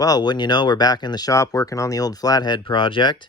Well, wouldn't you know, we're back in the shop working on the old Flathead project.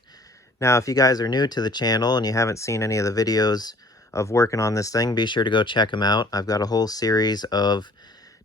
Now, if you guys are new to the channel and you haven't seen any of the videos of working on this thing, be sure to go check them out. I've got a whole series of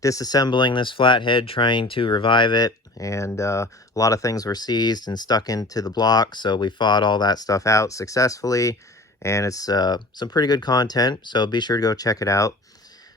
disassembling this Flathead, trying to revive it, and a lot of things were seized and stuck into the block, so we fought all that stuff out successfully, and it's some pretty good content, so be sure to go check it out.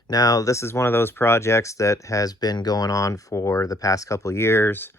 Now, this is one of those projects that has been going on for the past couple years.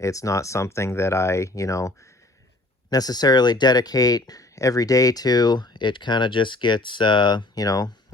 It's not something that I, necessarily dedicate every day to. It kind of just gets, a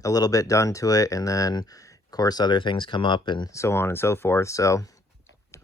little bit done to it, and then, of course, other things come up and so on and so forth. So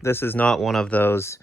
this is not one of those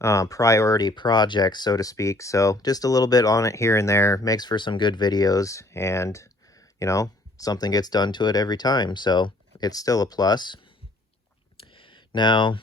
priority projects, so to speak. So just a little bit on it here and there makes for some good videos, and, something gets done to it every time. So it's still a plus. Now,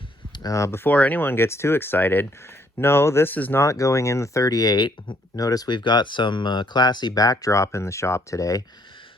before anyone gets too excited, no, this is not going in the 38. Notice we've got some classy backdrop in the shop today.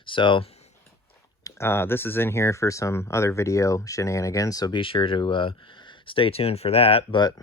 So this is in here for some other video shenanigans, so be sure to stay tuned for that. But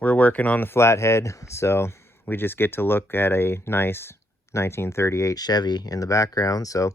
we're working on the Flathead, so we just get to look at a nice 1938 Chevy in the background. So,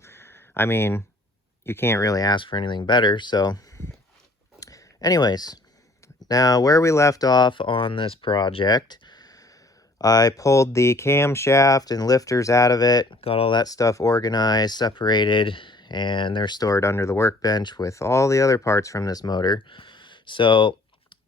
I mean, you can't really ask for anything better. So anyways, now where we left off on this project, I pulled the camshaft and lifters out of it, got all that stuff organized, separated, and they're stored under the workbench with all the other parts from this motor. So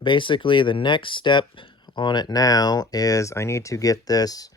basically the next step on it now is I need to get this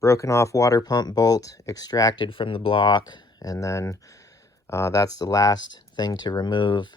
broken off water pump bolt extracted from the block, and then that's the last thing to remove.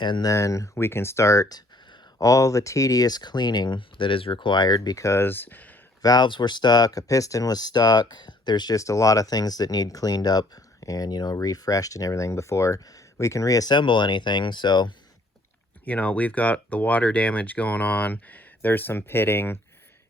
And then we can start all the tedious cleaning that is required, because valves were stuck, a piston was stuck. There's just a lot of things that need cleaned up and, refreshed and everything before we can reassemble anything. So, we've got the water damage going on. There's some pitting,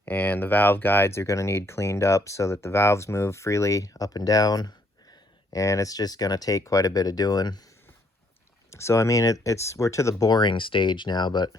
and the valve guides are going to need cleaned up so that the valves move freely up and down. And it's just going to take quite a bit of doing. So, I mean, we're to the boring stage now, but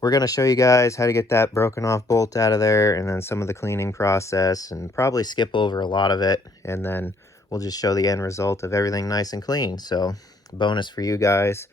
we're going to show you guys how to get that broken off bolt out of there, and then some of the cleaning process, and probably skip over a lot of it, and then we'll just show the end result of everything nice and clean. So, bonus for you guys.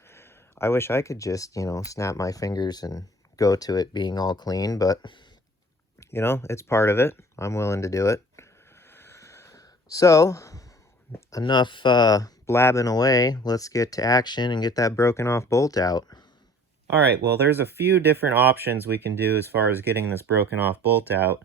I wish I could just, snap my fingers and go to it being all clean, but, it's part of it. I'm willing to do it. So, enough blabbing away. Let's get to action and get that broken off bolt out. All right, well, there's a few different options we can do as far as getting this broken off bolt out.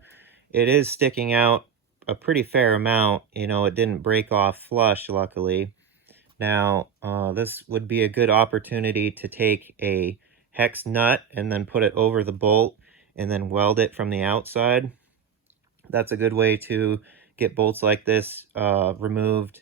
It is sticking out a pretty fair amount. It didn't break off flush, luckily. Now, this would be a good opportunity to take a hex nut and then put it over the bolt and then weld it from the outside. That's a good way to get bolts like this removed.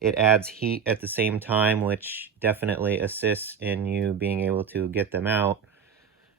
It adds heat at the same time, which definitely assists in you being able to get them out.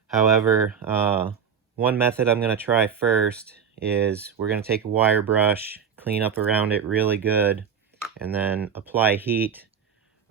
However, one method I'm going to try first is we're going to take a wire brush, clean up around it really good, and then apply heat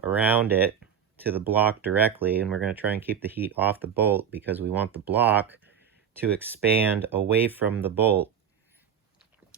around it to the block directly. And we're going to try and keep the heat off the bolt, because we want the block to expand away from the bolt.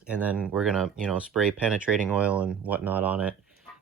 And then we're going to, spray penetrating oil and whatnot on it.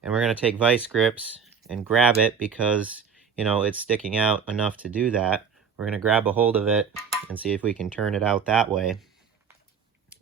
And we're going to take vice grips and grab it, because, it's sticking out enough to do that. We're going to grab a hold of it and see if we can turn it out that way.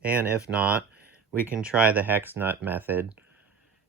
And if not, we can try the hex nut method.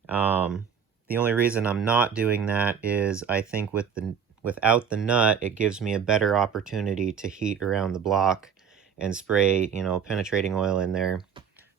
The only reason I'm not doing that is I think without the nut, it gives me a better opportunity to heat around the block and spray, penetrating oil in there.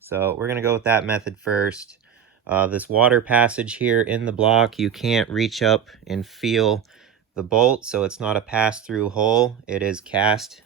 So we're going to go with that method first. This water passage here in the block, you can't reach up and feel the bolt, so it's not a pass-through hole. It is cast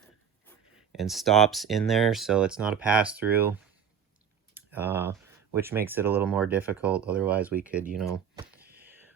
and stops in there, so it's not a pass-through, which makes it a little more difficult. Otherwise, we could,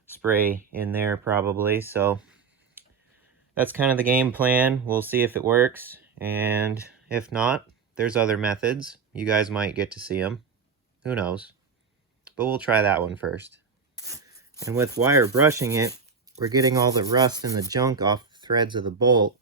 spray in there probably. So that's kind of the game plan. We'll see if it works, and if not, there's other methods. You guys might get to see them. Who knows? But we'll try that one first. And with wire brushing it, we're getting all the rust and the junk off the threads of the bolt.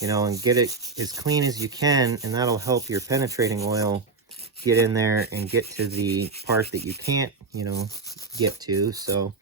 you know, and get it as clean as you can, and that'll help your penetrating oil get in there and get to the part that you can't, you know, get to. So,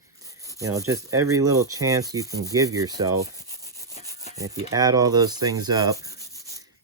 you know, just every little chance you can give yourself, and if you add all those things up,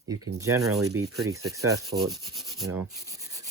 you can generally be pretty successful at, you know,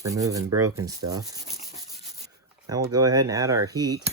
removing broken stuff. Now we'll go ahead and add our heat.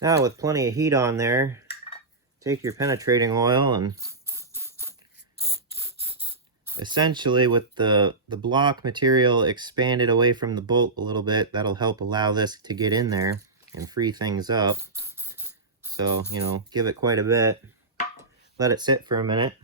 Now with plenty of heat on there, take your penetrating oil and essentially with the block material expanded away from the bolt a little bit, that'll help allow this to get in there and free things up. So, you know, give it quite a bit. Let it sit for a minute.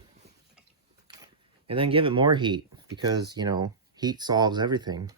And then give it more heat because, you know, heat solves everything.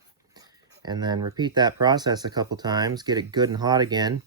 And then repeat that process a couple times, get it good and hot again,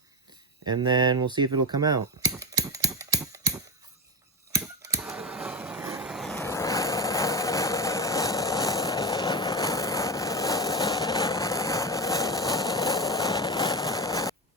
and then we'll see if it'll come out.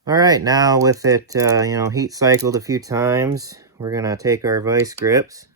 All right, now with it, you know, heat cycled a few times, we're gonna take our vice grips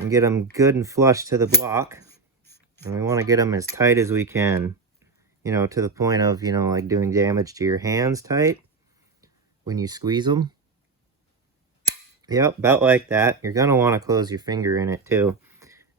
and get them good and flush to the block. And we want to get them as tight as we can, you know, to the point of, you know, like doing damage to your hands tight when you squeeze them. Yep, about like that. You're gonna want to close your finger in it too.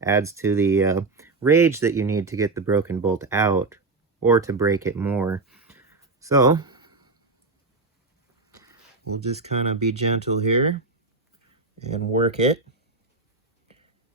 Adds to the rage that you need to get the broken bolt out or to break it more. So we'll just kind of be gentle here and work it.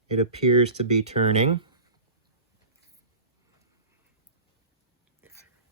It appears to be turning.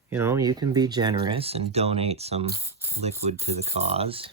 You know, you can be generous and donate some liquid to the cause.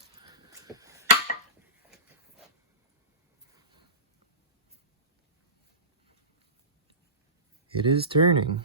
It is turning.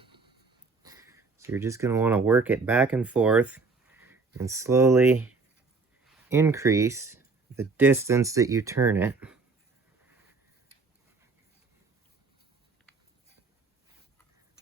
So you're just going to want to work it back and forth and slowly increase the distance that you turn it.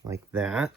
Like that.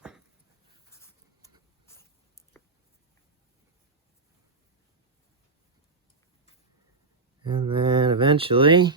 And then eventually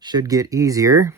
should get easier.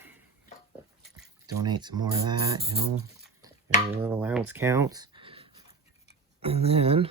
Donate some more of that, you know. Every little ounce counts. And then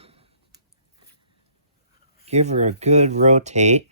give her a good rotate.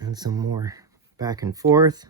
And some more back and forth.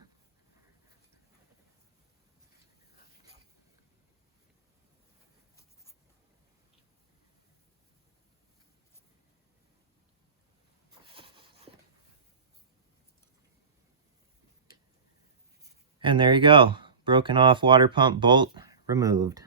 And there you go. Broken off water pump bolt removed.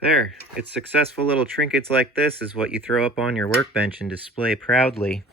There, it's successful. Little trinkets like this is what you throw up on your workbench and display proudly.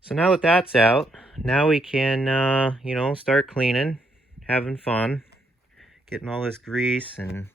So now that that's out, now we can, you know, start cleaning, having fun, getting all this grease and,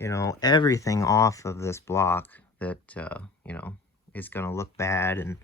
you know, everything off of this block that, you know, is going to look bad and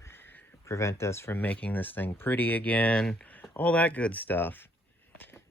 prevent us from making this thing pretty again, all that good stuff.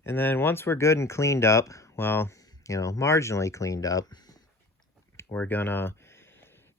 And then once we're good and cleaned up, well, you know, marginally cleaned up, we're gonna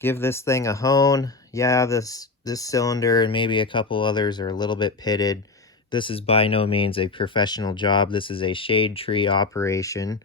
give this thing a hone. Yeah, this cylinder and maybe a couple others are a little bit pitted. This is by no means a professional job. This is a shade tree operation,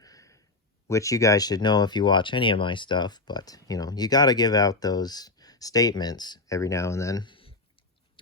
which you guys should know if you watch any of my stuff. But, you know, you got to give out those statements every now and then.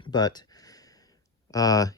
But,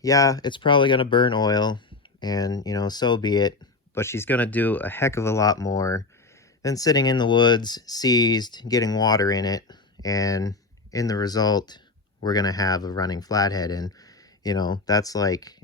yeah, it's probably going to burn oil. And, you know, so be it. But she's going to do a heck of a lot more than sitting in the woods, seized, getting water in it. And in the result, we're going to have a running flathead. And, you know, that's like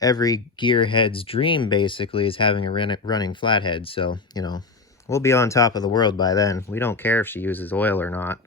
every gearhead's dream, basically, is having a running flathead. So, you know, we'll be on top of the world by then. We don't care if she uses oil or not.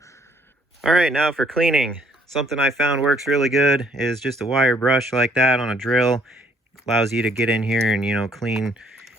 All right, now for cleaning. Something I found works really good is just a wire brush like that on a drill. Allows you to get in here and, you know, clean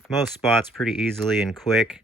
most spots pretty easily and quick.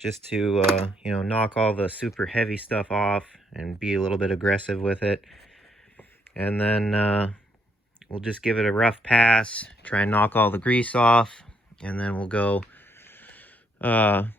just to, you know, knock all the super heavy stuff off and be a little bit aggressive with it. And then we'll just give it a rough pass, try and knock all the grease off, and then we'll go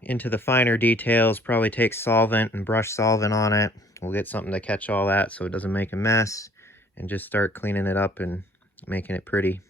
into the finer details, probably take solvent and brush solvent on it. We'll get something to catch all that so it doesn't make a mess, and just start cleaning it up and making it pretty.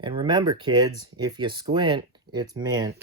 And remember, kids, if you squint, it's mint.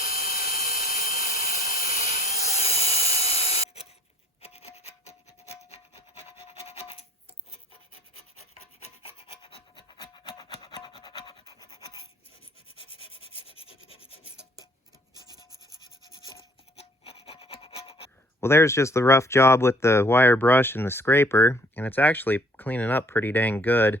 Well, there's just the rough job with the wire brush and the scraper, and it's actually cleaning up pretty dang good.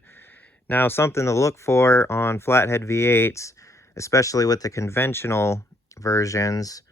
Now, something to look for on Flathead V8s, especially with the conventional versions,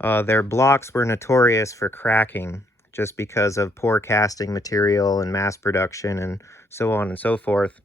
their blocks were notorious for cracking just because of poor casting material and mass production and so on and so forth.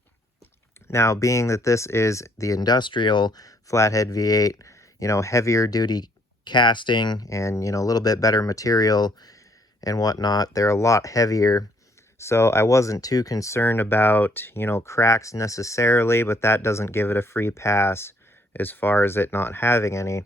Now, being that this is the industrial Flathead V8, you know, heavier duty casting and, you know, a little bit better material and whatnot, they're a lot heavier. So I wasn't too concerned about, you know, cracks necessarily, but that doesn't give it a free pass as far as it not having any.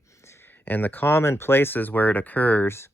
And the common places where it occurs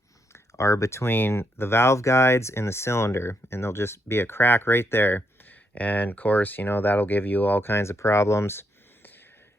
are between the valve guides and the cylinder, and there'll just be a crack right there. And of course, you know, that'll give you all kinds of problems.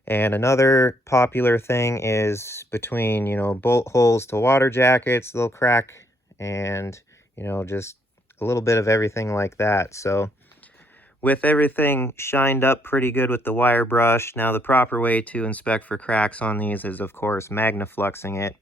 And another popular thing is between, you know, bolt holes to water jackets, they'll crack, and, you know, just a little bit of everything like that. So with everything shined up pretty good with the wire brush, now the proper way to inspect for cracks on these is, of course, magnafluxing it.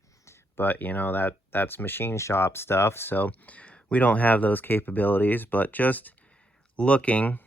But, you know, that's machine shop stuff, so we don't have those capabilities. But just looking,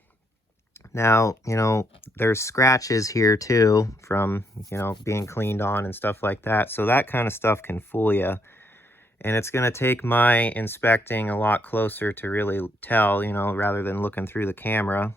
now, you know, there's scratches here too from, you know, being cleaned on and stuff like that. So that kind of stuff can fool you. And it's going to take my inspecting a lot closer to really tell, you know, rather than looking through the camera.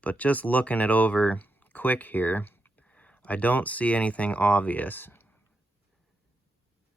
But just looking it over quick here, I don't see anything obvious.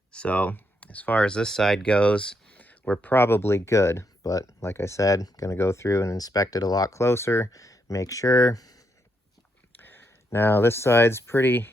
So as far as this side goes, we're probably good. But like I said, going to go through and inspect it a lot closer, make sure. Now this side's pretty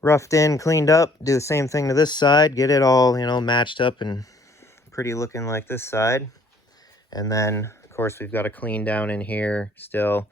roughed in, cleaned up. Do the same thing to this side, get it all, you know, matched up and pretty looking like this side. And then of course we've got to clean down in here still,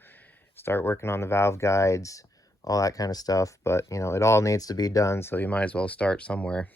start working on the valve guides, all that kind of stuff. But you know, it all needs to be done, so you might as well start somewhere.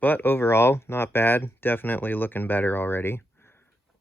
But overall, not bad. Definitely looking better already.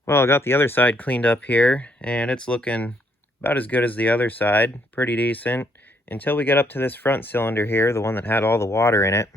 Well, I got the other side cleaned up here, and it's looking about as good as the other side. Pretty decent. Until we get up to this front cylinder here, the one that had all the water in it.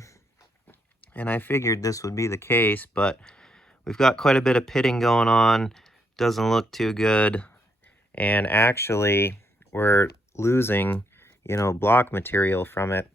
And I figured this would be the case, but we've got quite a bit of pitting going on. Doesn't look too good. And actually, we're losing, you know, block material from it.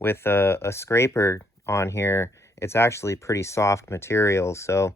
With a scraper on here, it's actually pretty soft material, so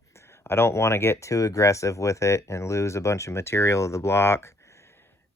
I don't want to get too aggressive with it and lose a bunch of material of the block.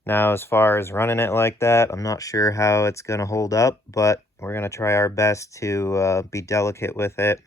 Now, as far as running it like that, I'm not sure how it's going to hold up, but we're going to try our best to be delicate with it.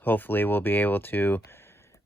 Hopefully, we'll be able to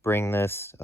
bring this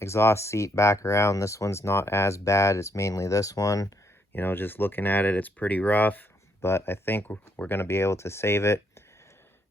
exhaust seat back around. This one's not as bad. It's mainly this one. You know, just looking at it, it's pretty rough, but I think we're going to be able to save it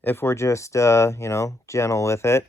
if we're just, you know, gentle with it.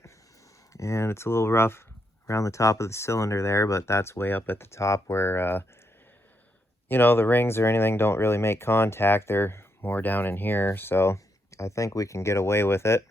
And it's a little rough around the top of the cylinder there, but that's way up at the top where, you know, the rings or anything don't really make contact. They're more down in here, so I think we can get away with it.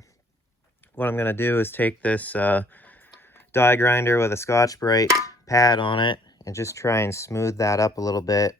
What I'm going to do is take this die grinder with a Scotch-Brite pad on it and just try and smooth that up a little bit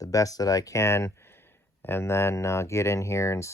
the best that I can. and then get in here and,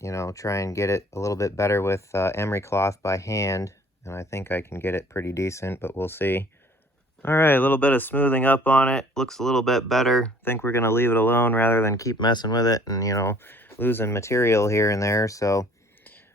you know, try and get it a little bit better with emery cloth by hand. And I think I can get it pretty decent, but we'll see. All right, a little bit of smoothing up on it. Looks a little bit better. I think we're going to leave it alone rather than keep messing with it and, you know, losing material here and there. So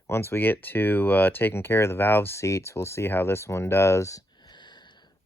once we get to taking care of the valve seats, we'll see how this one does.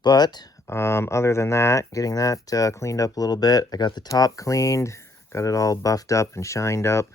But other than that, getting that cleaned up a little bit. I got the top cleaned, got it all buffed up and shined up.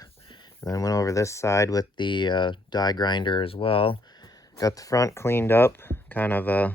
And then went over this side with the die grinder as well. Got the front cleaned up, kind of a,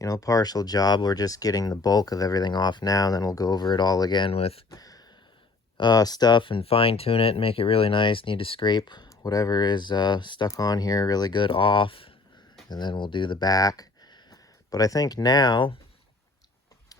you know, partial job. We're just getting the bulk of everything off now, and then we'll go over it all again with stuff and fine tune it and make it really nice. Need to scrape whatever is stuck on here really good off, and then we'll do the back. But I think now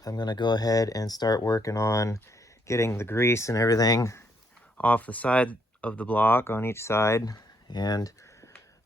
I'm gonna go ahead and start working on getting the grease and everything off the side of the block on each side. And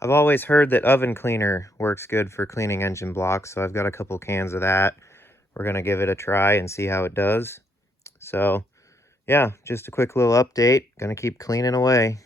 I've always heard that oven cleaner works good for cleaning engine blocks, so I've got a couple cans of that. We're gonna give it a try and see how it does. So yeah, just a quick little update. Gonna keep cleaning away.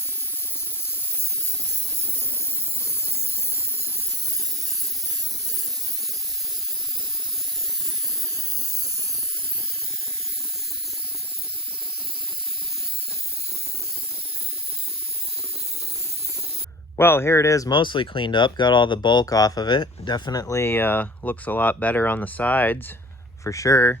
Well, here it is, mostly cleaned up. Got all the bulk off of it. Definitely looks a lot better on the sides, for sure.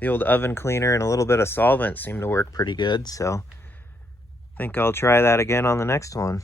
The old oven cleaner and a little bit of solvent seem to work pretty good, so I think I'll try that again on the next one.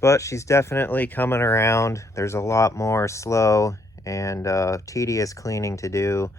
But she's definitely coming around. There's a lot more slow and tedious cleaning to do.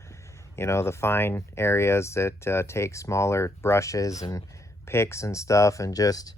You know, the fine areas that take smaller brushes and picks and stuff, and just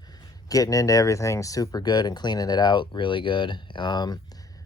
getting into everything super good and cleaning it out really good.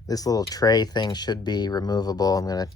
This little tray thing should be removable. I'm gonna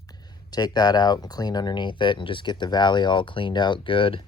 take that out and clean underneath it and just get the valley all cleaned out good.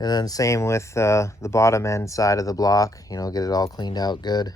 And then same with the bottom end side of the block, you know, get it all cleaned out good.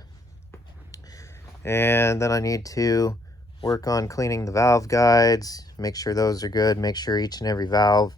And then I need to work on cleaning the valve guides, make sure those are good, make sure each and every valve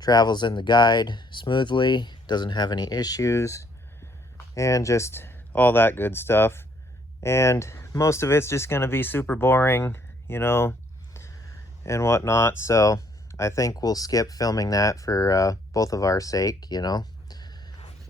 travels in the guide smoothly, doesn't have any issues, and just all that good stuff. And most of it's just going to be super boring, you know, and whatnot. So I think we'll skip filming that for both of our sake, you know.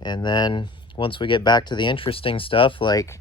And then once we get back to the interesting stuff, like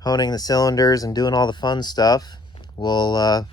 honing the cylinders and doing all the fun stuff, we'll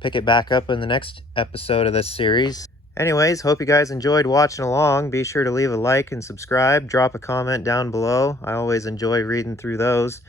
pick it back up in the next episode of this series. Anyways, hope you guys enjoyed watching along. Be sure to leave a like and subscribe. Drop a comment down below. I always enjoy reading through those.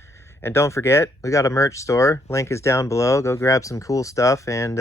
And don't forget, we got a merch store. Link is down below. Go grab some cool stuff and,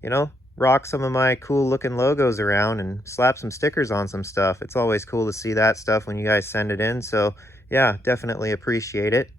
you know, rock some of my cool looking logos around and slap some stickers on some stuff. It's always cool to see that stuff when you guys send it in. So yeah, definitely appreciate it.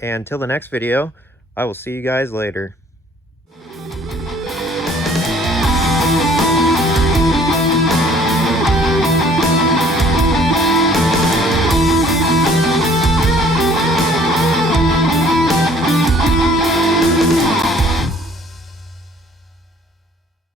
And till the next video, I will see you guys later.